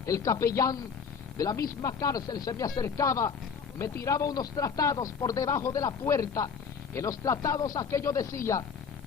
El capellán de la misma cárcel se me acercaba, me tiraba unos tratados por debajo de la puerta. En los tratados aquello decía,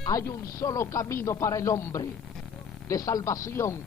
hay un solo camino para el hombre, de salvación.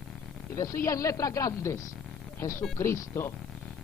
Y decía en letras grandes, Jesucristo.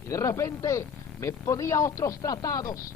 Y de repente me ponía otros tratados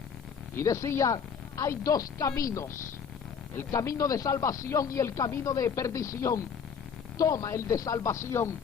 y decía, hay 2 caminos, el camino de salvación y el camino de perdición. Toma el de salvación.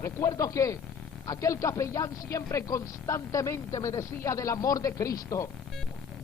Recuerdo que aquel capellán siempre constantemente me decía del amor de Cristo.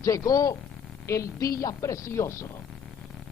Llegó el día precioso,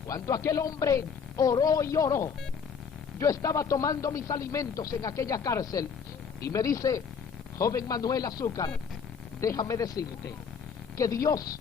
cuando aquel hombre oró y oró. Yo estaba tomando mis alimentos en aquella cárcel y me dice, joven Manuel Azúcar, déjame decirte que Dios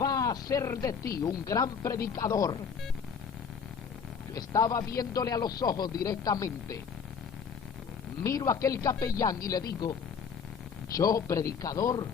va a hacer de ti un gran predicador. Yo estaba viéndole a los ojos directamente. Miro a aquel capellán y le digo, ¿yo predicador?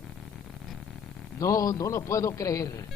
No, no lo puedo creer.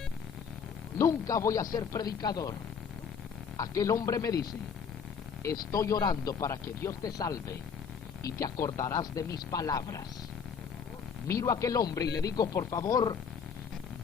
Nunca voy a ser predicador. Aquel hombre me dice, estoy orando para que Dios te salve y te acordarás de mis palabras. Miro a aquel hombre y le digo, por favor,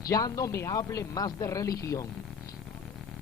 ya no me hable más de religión.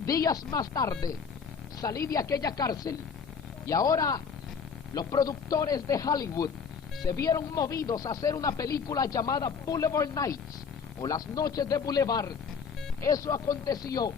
Días más tarde, salí de aquella cárcel y ahora los productores de Hollywood se vieron movidos a hacer una película llamada Boulevard Nights, o Las Noches de Boulevard. Eso aconteció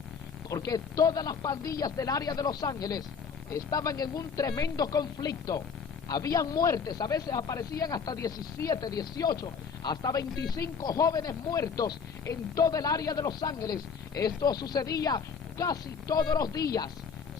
porque todas las pandillas del área de Los Ángeles estaban en un tremendo conflicto. Habían muertes, a veces aparecían hasta 17, 18, hasta 25 jóvenes muertos en todo el área de Los Ángeles. Esto sucedía casi todos los días.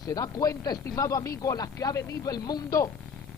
¿Se da cuenta, estimado amigo, a las que ha venido el mundo?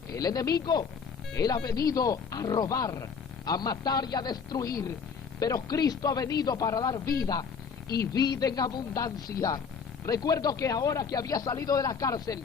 El enemigo, él ha venido a robar, a matar y a destruir. Pero Cristo ha venido para dar vida, y vida en abundancia. Recuerdo que ahora que había salido de la cárcel,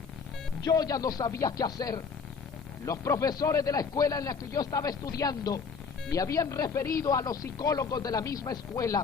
yo ya no sabía qué hacer. Los profesores de la escuela en la que yo estaba estudiando me habían referido a los psicólogos de la misma escuela.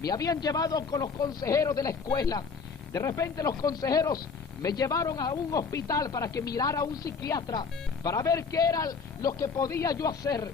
Me habían llevado con los consejeros de la escuela. De repente los consejeros Me llevaron a un hospital para que mirara a un psiquiatra, para ver qué era lo que podía yo hacer,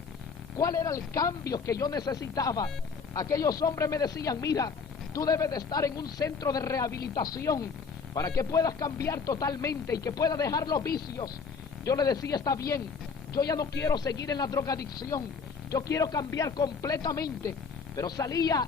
cuál era el cambio que yo necesitaba. Aquellos hombres me decían, mira, tú debes de estar en un centro de rehabilitación para que puedas cambiar totalmente y que puedas dejar los vicios. Yo le decía, está bien, yo ya no quiero seguir en la drogadicción, yo quiero cambiar completamente. Pero salía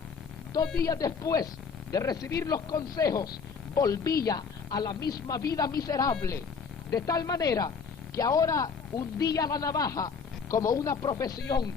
2 días después de recibir los consejos, volvía a la misma vida miserable, de tal manera que ahora hundía la navaja como una profesión,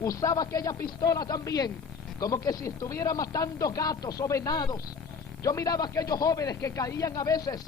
usaba aquella pistola también como que si estuviera matando gatos o venados. Yo miraba a aquellos jóvenes que caían a veces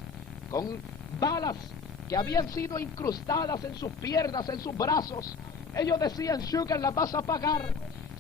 con balas que habían sido incrustadas en sus piernas, en sus brazos. Ellos decían, Sugar, las vas a pagar.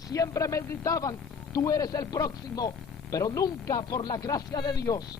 Siempre me gritaban, tú eres el próximo. Pero nunca, por la gracia de Dios,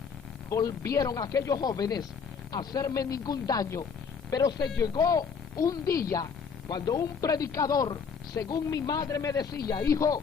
volvieron aquellos jóvenes a hacerme ningún daño. Pero se llegó un día cuando un predicador, según mi madre me decía, hijo,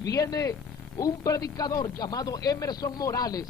viene un predicador llamado Emerson Morales.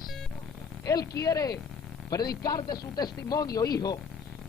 Él quiere predicar de su testimonio, hijo,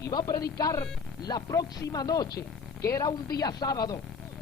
y va a predicar la próxima noche, que era un día sábado.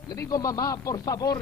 Le digo, mamá, por favor,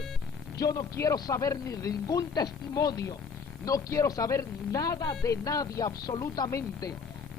yo no quiero saber ni de ningún testimonio, no quiero saber nada de nadie, absolutamente.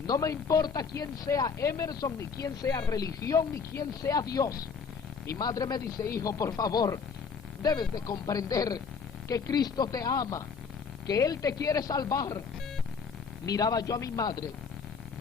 No me importa quién sea Emerson, ni quién sea religión, ni quién sea Dios. Mi madre me dice, hijo, por favor, debes de comprender que Cristo te ama, que Él te quiere salvar. Miraba yo a mi madre,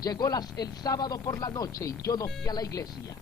llegó el sábado por la noche y yo no fui a la iglesia.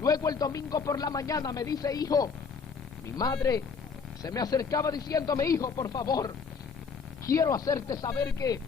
Luego el domingo por la mañana me dice, hijo, mi madre se me acercaba diciéndome, hijo, por favor, quiero hacerte saber que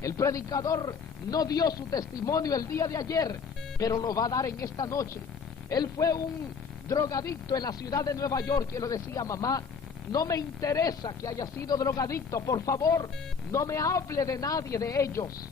el predicador no dio su testimonio el día de ayer, pero lo va a dar en esta noche. Él fue un drogadicto en la ciudad de Nueva York, que lo decía, mamá, no me interesa que haya sido drogadicto, por favor, no me hable de nadie de ellos.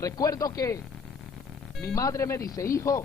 Recuerdo que mi madre me dice, hijo,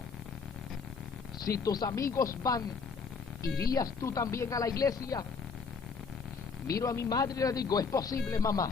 si tus amigos van, ¿irías tú también a la iglesia? Miro a mi madre y le digo, es posible, mamá.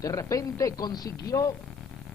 De repente consiguió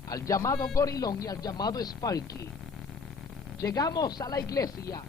al llamado Gorilón y al llamado Sparky. Llegamos a la iglesia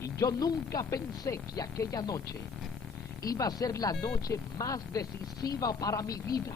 y yo nunca pensé que aquella noche iba a ser la noche más decisiva para mi vida.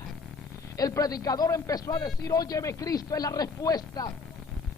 El predicador empezó a decir, óyeme, Cristo es la respuesta.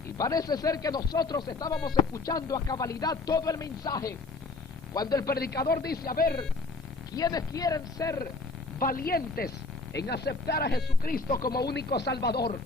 Y parece ser que nosotros estábamos escuchando a cabalidad todo el mensaje. Cuando el predicador dice, a ver, ¿quiénes quieren ser valientes en aceptar a Jesucristo como único Salvador?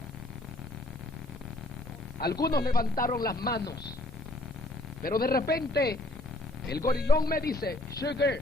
Algunos levantaron las manos, pero de repente el Gorilón me dice, Sugar,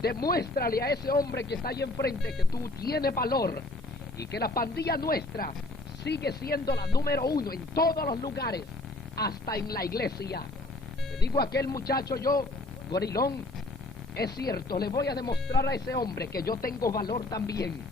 demuéstrale a ese hombre que está ahí enfrente que tú tienes valor y que la pandilla nuestra sigue siendo la número 1 en todos los lugares, hasta en la iglesia. Le digo a aquel muchacho yo, Gorilón, es cierto, le voy a demostrar a ese hombre que yo tengo valor también.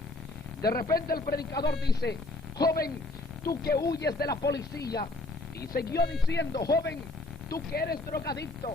De repente el predicador dice, joven, tú que huyes de la policía. Y siguió diciendo, joven, tú que eres drogadicto,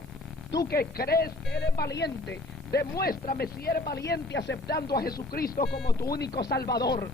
tú que crees que eres valiente, demuéstrame si eres valiente aceptando a Jesucristo como tu único Salvador.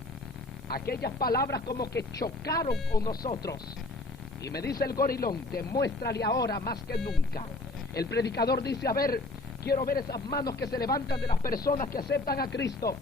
Aquellas palabras como que chocaron con nosotros. Y me dice el Gorilón, demuéstrale ahora más que nunca. El predicador dice, a ver, quiero ver esas manos que se levantan de las personas que aceptan a Cristo.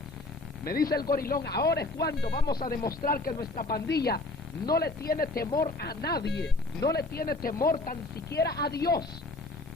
Me dice el Gorilón, ahora es cuando vamos a demostrar que nuestra pandilla no le tiene temor a nadie, no le tiene temor tan siquiera a Dios.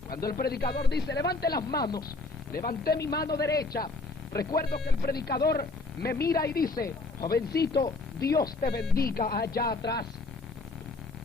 Cuando el predicador dice, levante las manos, levanté mi mano derecha. Recuerdo que el predicador me mira y dice, jovencito, Dios te bendiga allá atrás.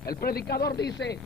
El predicador dice,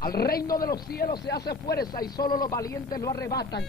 al reino de los cielos se hace fuerza y solo los valientes lo arrebatan.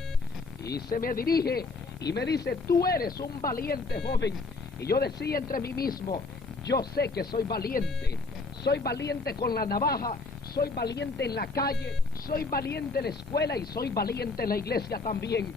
Y se me dirige y me dice, tú eres un valiente, joven. Y yo decía entre mí mismo, yo sé que soy valiente con la navaja, soy valiente en la calle, soy valiente en la escuela y soy valiente en la iglesia también,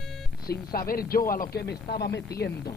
sin saber yo a lo que me estaba metiendo.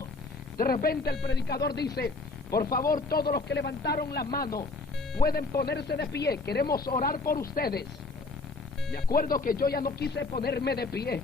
De repente el predicador dice, por favor, todos los que levantaron la mano pueden ponerse de pie, queremos orar por ustedes. Me acuerdo que yo ya no quise ponerme de pie,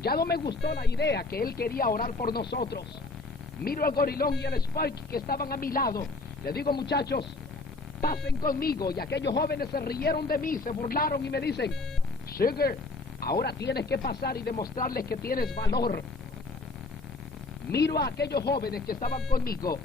ya no me gustó la idea que él quería orar por nosotros. Miro al Gorilón y al Sparky que estaban a mi lado. Le digo, muchachos, pasen conmigo. Y aquellos jóvenes se rieron de mí, se burlaron y me dicen, Sugar, ahora tienes que pasar y demostrarles que tienes valor. Miro a aquellos jóvenes que estaban conmigo.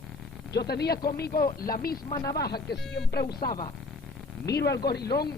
Yo tenía conmigo la misma navaja que siempre usaba. Miro al gorilón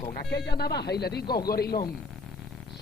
con aquella navaja y le digo, gorilón,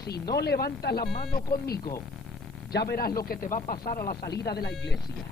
si no levantas la mano conmigo, ya verás lo que te va a pasar a la salida de la iglesia.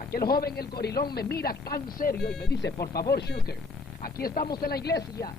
Aquel joven, el gorilón, me mira tan serio y me dice, por favor, Sugar, aquí estamos en la iglesia,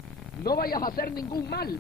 no vayas a hacer ningún mal.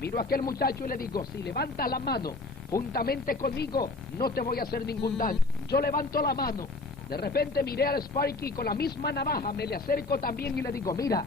Miro a aquel muchacho y le digo, si levantas la mano juntamente conmigo, no te voy a hacer ningún daño. Yo levanto la mano. De repente miré al Sparky con la misma navaja, me le acerco también y le digo, mira,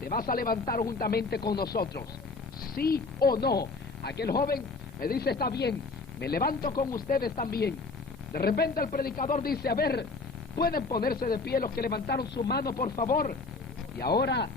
te vas a levantar juntamente con nosotros, ¿sí o no? Aquel joven me dice, está bien, me levanto con ustedes también. De repente el predicador dice, a ver, ¿pueden ponerse de pie los que levantaron su mano, por favor? Y ahora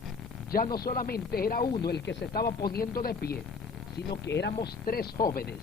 ya no solamente era uno el que se estaba poniendo de pie, sino que éramos 3 jóvenes,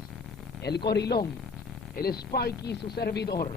el gorilón, el Sparky y su servidor.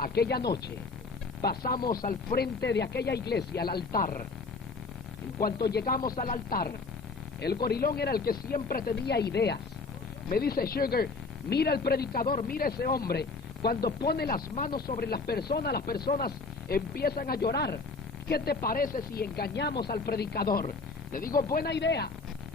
Aquella noche pasamos al frente de aquella iglesia, al altar. En cuanto llegamos al altar, el gorilón era el que siempre tenía ideas. Me dice, Sugar, mira el predicador, mira ese hombre. Cuando pone las manos sobre las personas empiezan a llorar. ¿Qué te parece si engañamos al predicador? Le digo, buena idea.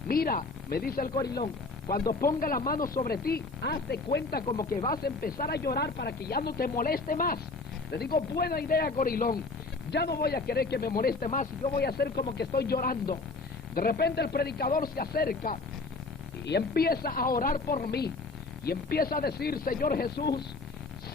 Mira, me dice el gorilón, cuando ponga la mano sobre ti, hazte cuenta como que vas a empezar a llorar para que ya no te moleste más. Le digo, buena idea, gorilón. Ya no voy a querer que me moleste más, yo voy a hacer como que estoy llorando. De repente el predicador se acerca y empieza a orar por mí. Y empieza a decir, Señor Jesús,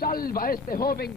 salva a este joven.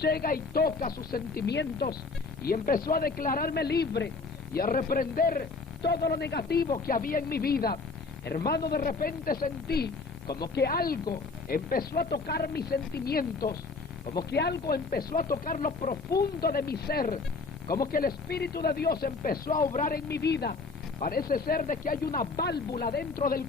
Llega y toca sus sentimientos. Y empezó a declararme libre y a reprender todo lo negativo que había en mi vida. Hermano, de repente sentí como que algo empezó a tocar mis sentimientos. Como que algo empezó a tocar lo profundo de mi ser. Como que el Espíritu de Dios empezó a obrar en mi vida. Parece ser de que hay una válvula dentro del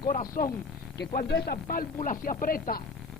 corazón, que cuando esa válvula se aprieta,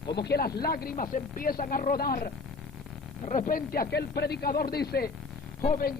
como que las lágrimas empiezan a rodar. De repente aquel predicador dice, joven,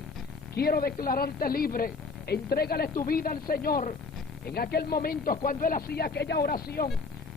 quiero declararte libre, entrégale tu vida al Señor. En aquel momento, cuando él hacía aquella oración,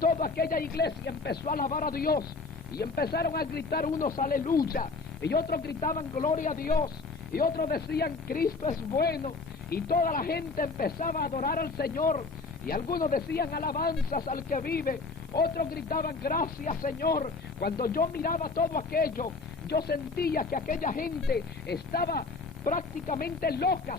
toda aquella iglesia empezó a alabar a Dios. Y empezaron a gritar unos aleluya, y otros gritaban gloria a Dios, y otros decían Cristo es bueno, y toda la gente empezaba a adorar al Señor, y algunos decían alabanzas al que vive, otros gritaban gracias Señor. Cuando yo miraba todo aquello, yo sentía que aquella gente estaba prácticamente loca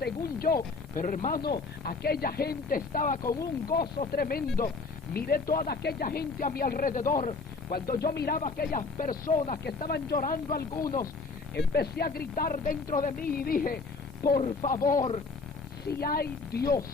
según yo, pero hermano, aquella gente estaba con un gozo tremendo. Miré toda aquella gente a mi alrededor. Cuando yo miraba a aquellas personas que estaban llorando algunos, empecé a gritar dentro de mí y dije, por favor, si hay Dios,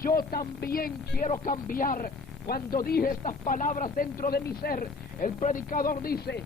yo también quiero cambiar. Cuando dije estas palabras dentro de mi ser, el predicador dice,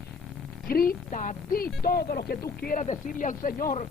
grita, di todo lo que tú quieras decirle al Señor.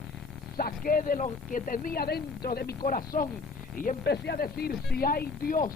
Saqué de lo que tenía dentro de mi corazón y empecé a decir, si hay Dios,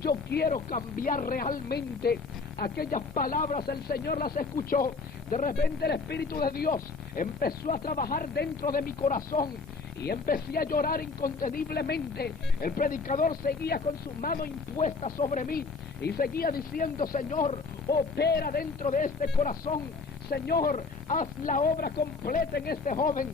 yo quiero cambiar realmente. Aquellas palabras el Señor las escuchó. De repente el Espíritu de Dios empezó a trabajar dentro de mi corazón y empecé a llorar inconteniblemente. El predicador seguía con su mano impuesta sobre mí y seguía diciendo, Señor, opera dentro de este corazón. Señor, haz la obra completa en este joven.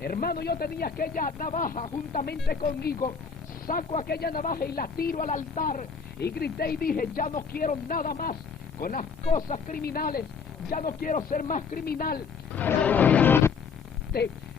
Hermano, yo tenía aquella navaja juntamente conmigo. Saco aquella navaja y la tiro al altar. Y grité y dije, ya no quiero nada más con las cosas criminales. Ya no quiero ser más criminal.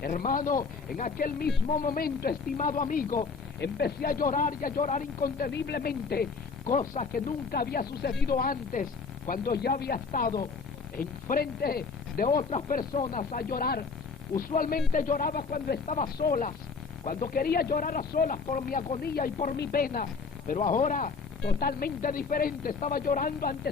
Hermano, en aquel mismo momento, estimado amigo, empecé a llorar y a llorar inconteniblemente. Cosa que nunca había sucedido antes, cuando ya había estado enfrente de otras personas a llorar. Usualmente lloraba cuando estaba a solas, cuando quería llorar a solas por mi agonía y por mi pena, pero ahora totalmente diferente, estaba llorando ante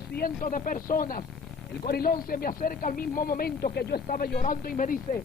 cientos de personas. El gorilón se me acerca al mismo momento que yo estaba llorando y me dice,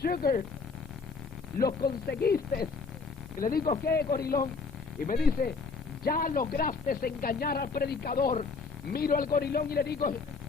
Sugar, lo conseguiste. Y le digo, ¿qué, gorilón? Y me dice, ya lograste engañar al predicador. Miro al gorilón y le digo,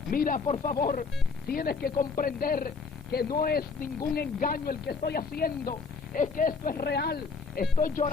mira, por favor, tienes que comprender que no es ningún engaño el que estoy haciendo, es que esto es real. Estoy llorando